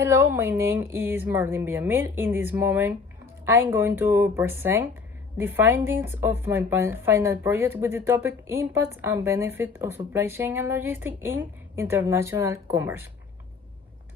Hello, my name is Martin Villamil. In this moment, I'm going to present the findings of my final project with the topic Impacts and Benefits of Supply Chain and Logistics in International Commerce.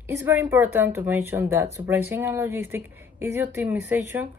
It's very important to mention that supply chain and logistics is the optimization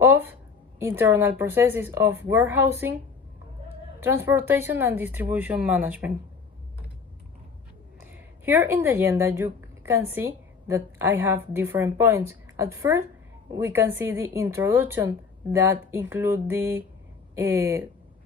of internal processes of warehousing, transportation, and distribution management. Here in the agenda, you can see that I have different points. At first, we can see the introduction that include the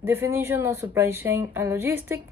definition of supply chain and logistics,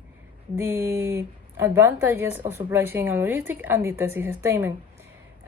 the advantages of supply chain and logistics, and the thesis statement.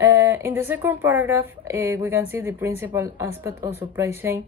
In the second paragraph, we can see the principal aspect of supply chain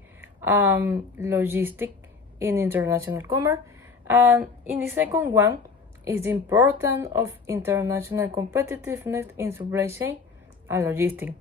logistics in international commerce, and in the second one is the importance of international competitiveness in supply chain and logistics.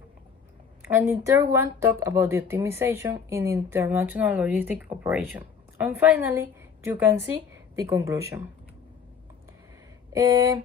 And the third one talk about the optimization in international logistic operation. And finally, you can see the conclusion. Here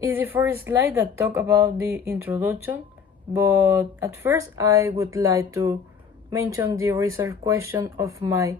is the first slide that talk about the introduction, but at first I would like to mention the research question of my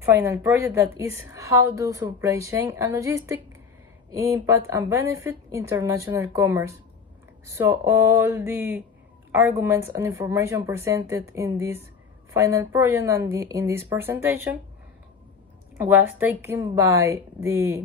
final project, that is how do supply chain and logistics impact and benefit international commerce. So all the arguments and information presented in this final project and in this presentation was taken by the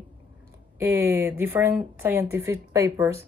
different scientific papers.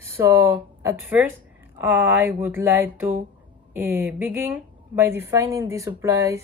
So at first I would like to begin by defining the supply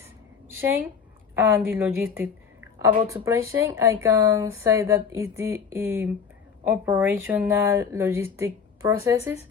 chain and the logistics. About supply chain, I can say that it's the operational logistic processes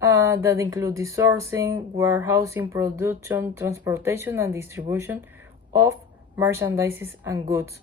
that include the sourcing, warehousing, production, transportation, and distribution of merchandise and goods.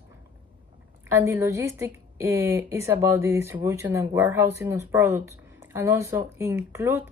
And the logistic is about the distribution and warehousing of products, and also include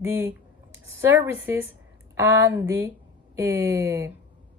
the services and the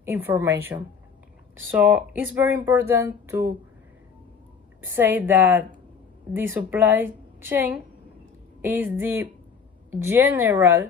information. So it's very important to say that the supply chain is the general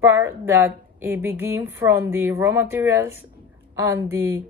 part that begins from the raw materials and the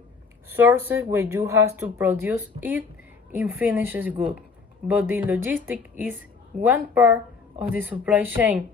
sources where you have to produce it in finished good. But the logistic is one part of the supply chain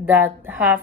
that have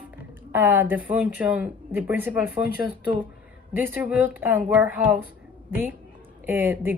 the principal functions to distribute and warehouse the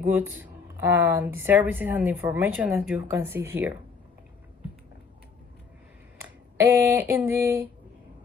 goods and the services and the information, as you can see here. In the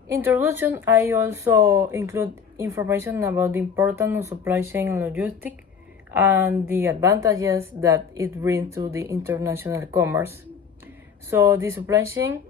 introduction, I also include information about the importance of supply chain and logistics and the advantages that it brings to the international commerce. So the supply chain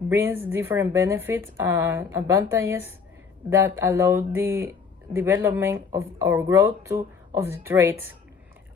brings different benefits and advantages that allow the development of our growth of the trades,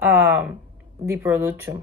the production.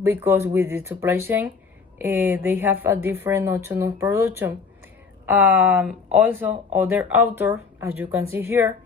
Because with the supply chain, they have a different option of production. Also, other authors, as you can see here,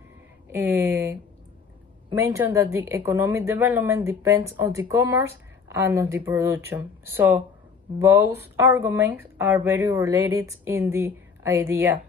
mention that the economic development depends on the commerce and on the production. So both arguments are very related in the idea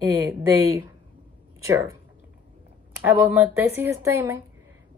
they share. About my thesis statement,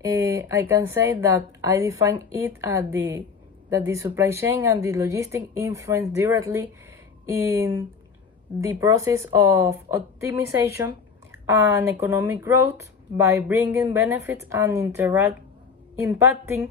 I can say that I define it as that the supply chain and the logistic influence directly in the process of optimization and economic growth by bringing benefits and impacting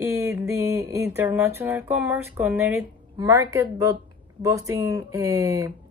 in the international commerce connected market, but boosting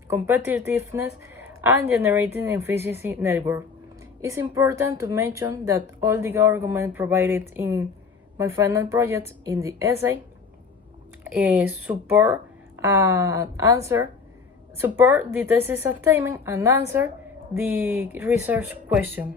competitiveness and generating efficiency network. It's important to mention that all the arguments provided in my final project in the essay support the thesis statement and answer the research question.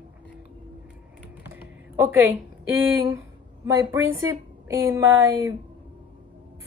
Okay, in my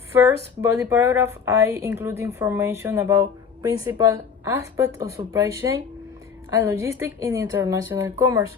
first body paragraph, I include information about principal aspects of supply chain and logistics in international commerce.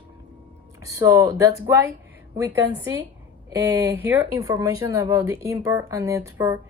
So that's why we can see here information about the import and export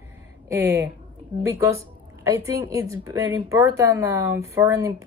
because I think it's very important for an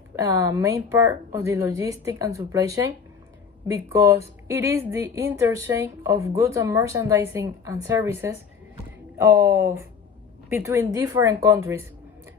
main part of the logistic and supply chain because it is the interchange of goods and merchandising and services between different countries.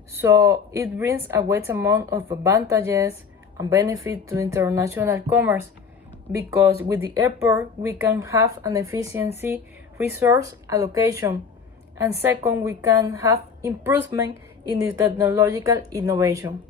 So it brings a great amount of advantages and benefit to international commerce because with the airport we can have an efficiency resource allocation, and second, we can have improvement in the technological innovation.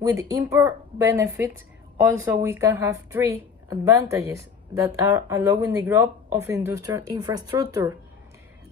With the import benefits, also we can have three advantages that are allowing the growth of industrial infrastructure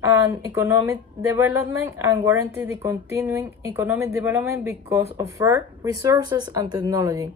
and economic development and guarantee the continuing economic development because of fair resources and technology.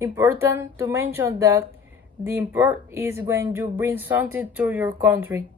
Important to mention that the import is when you bring something to your country,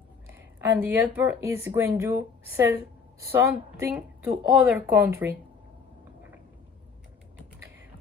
and the export is when you sell something to other country.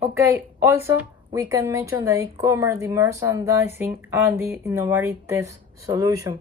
Okay, also we can mention the e-commerce, the merchandising, and the innovative solution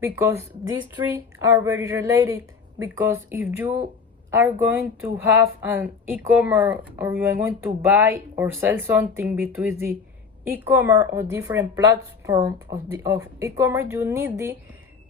because these three are very related because if you are going to have an e-commerce or you are going to buy or sell something between the e-commerce or different platforms of e-commerce, you need the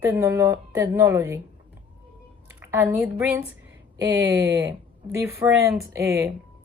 technology, and it brings different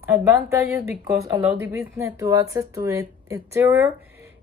advantages because allow the business to access to the exterior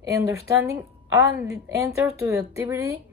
understanding and enter to the activity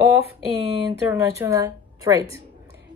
of international trade.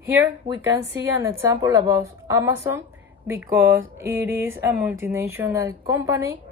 Here we can see an example about Amazon because it is a multinational company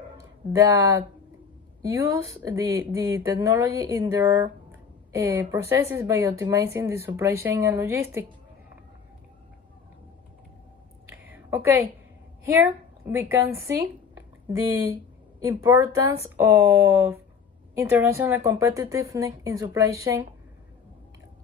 that use the technology in their processes by optimizing the supply chain and logistics. Okay, here we can see the importance of international competitiveness in supply chain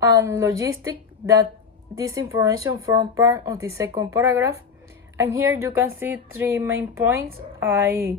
and logistics, that this information forms part of the second paragraph. And here you can see three main points I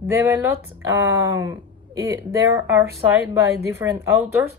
developed. There are cited by different authors.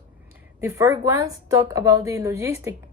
The first ones talk about the logistics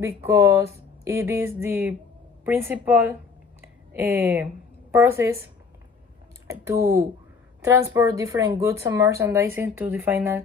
because it is the principal process to transport different goods and merchandising to the final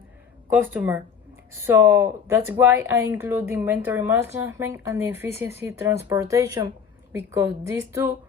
customer. So that's why I include the inventory management and the efficiency transportation because these two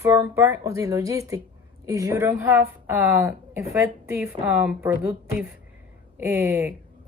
form part of the logistics. If you don't have an effective productive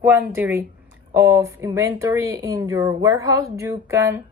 quantity of inventory in your warehouse, you can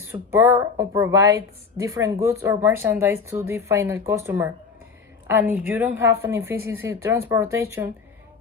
support or provide different goods or merchandise to the final customer. And if you don't have an efficiency transportation,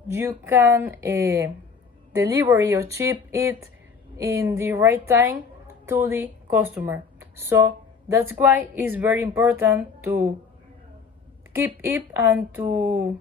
you can deliver or ship it in the right time to the customer. So that's why it's very important to keep it and to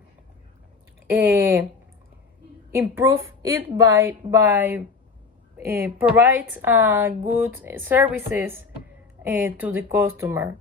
improve it by provide good services to the customer.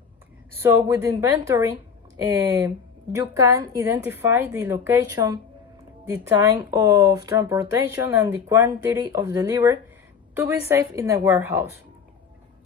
So with inventory, you can identify the location, the time of transportation, and the quantity of delivery to be saved in a warehouse.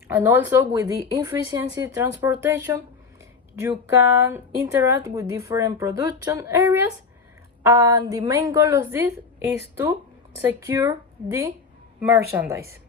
And also with the efficiency transportation, you can interact with different production areas, and the main goal of this is to secure the merchandise.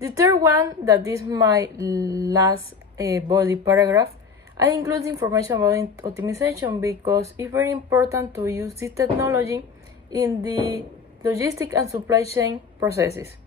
The third one, that is my last body paragraph, I include information about optimization because it's very important to use this technology in the logistic and supply chain processes.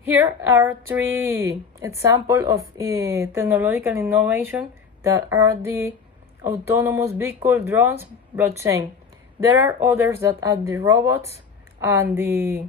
Here are three examples of technological innovation that are the autonomous vehicle, drones, blockchain. There are others that are the robots and the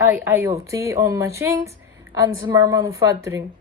IoT on machines and smart manufacturing.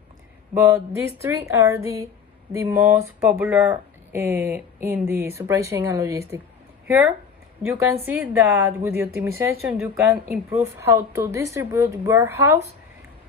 But these three are the most popular in the supply chain and logistics. Here you can see that with the optimization you can improve how to distribute warehouse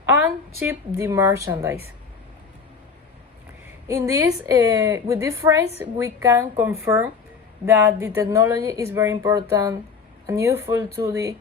and ship the merchandise. In this, with this phrase, we can confirm that the technology is very important and useful to the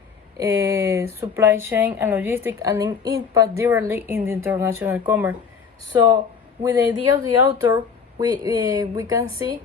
supply chain and logistics and impact directly in the international commerce. So with the idea of the author, we can see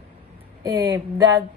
that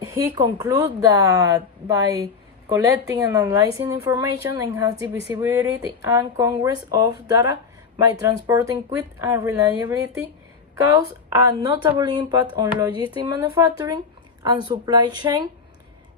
he concludes that by collecting and analyzing information enhance the visibility and congruence of data by transporting quick and reliability, cause a notable impact on logistic manufacturing and supply chain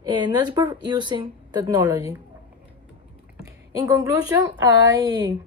network using technology. In conclusion, I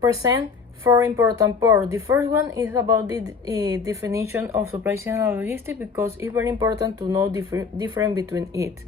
present four important parts. The first one is about the definition of supply chain and logistics, because it's very important to know difference between it.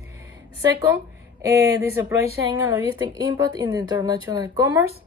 Second, the supply chain and logistic impact in the international commerce.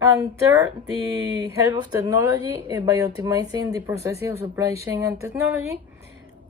And third, the help of technology by optimizing the processes of supply chain and technology.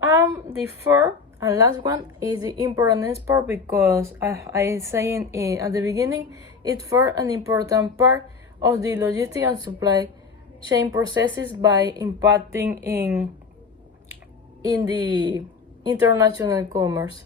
And the fourth and last one is the important part, because I saying at the beginning, it's for an important part of the logistic and supply chain processes by impacting in the international commerce.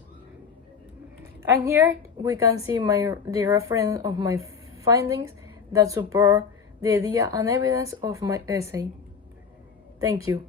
And here we can see the reference of my findings that support the idea and evidence of my essay. Thank you.